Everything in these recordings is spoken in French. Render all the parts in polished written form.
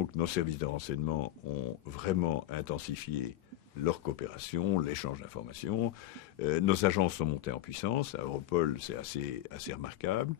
donc nos services de renseignement ont vraiment intensifié leur coopération, l'échange d'informations. Nos agences sont montées en puissance. À Europol, c'est assez remarquable.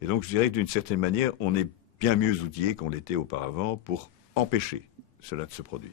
Et donc, je dirais que d'une certaine manière, on est bien mieux outillé qu'on l'était auparavant pour empêcher cela de se produire.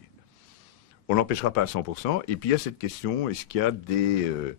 On n'empêchera pas à 100%. Et puis, il y a cette question, est-ce qu'il y a des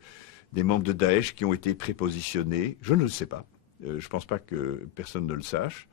membres de Daesh qui ont été prépositionnés? Je ne le sais pas. Je ne pense pas que personne ne le sache.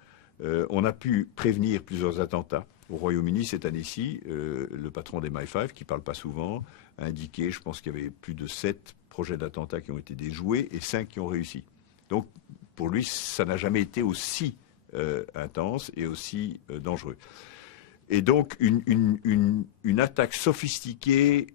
On a pu prévenir plusieurs attentats. Au Royaume-Uni, cette année-ci, le patron des MI5, qui ne parle pas souvent, a indiqué, je pense qu'il y avait plus de 7 projets d'attentats qui ont été déjoués et 5 qui ont réussi. Donc, pour lui, ça n'a jamais été aussi intense et aussi dangereux. Et donc, une attaque sophistiquée,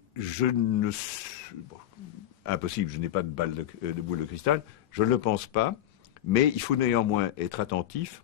impossible, je n'ai pas de boule de cristal, je ne le pense pas, mais il faut néanmoins être attentif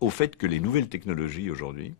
au fait que les nouvelles technologies aujourd'hui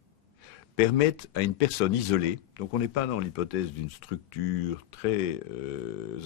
permettent à une personne isolée, donc on n'est pas dans l'hypothèse d'une structure très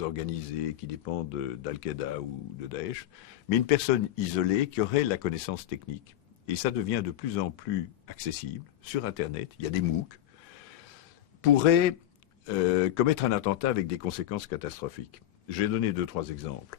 organisée qui dépend d'Al-Qaïda ou de Daesh, mais une personne isolée qui aurait la connaissance technique. Et ça devient de plus en plus accessible sur Internet, il y a des MOOC, pourrait commettre un attentat avec des conséquences catastrophiques. Je vais donner 2-3 exemples.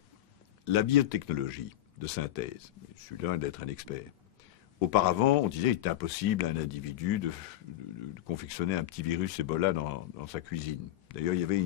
La biotechnologie de synthèse, je suis loin d'être un expert. Auparavant, on disait qu'il était impossible à un individu de confectionner un petit virus Ebola dans sa cuisine. D'ailleurs, il y avait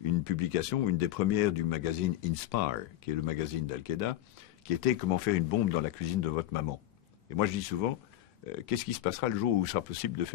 une publication, une des premières du magazine Inspire, qui est le magazine d'Al-Qaïda, qui était « Comment faire une bombe dans la cuisine de votre maman ». Et moi, je dis souvent, qu'est-ce qui se passera le jour où il sera possible de faire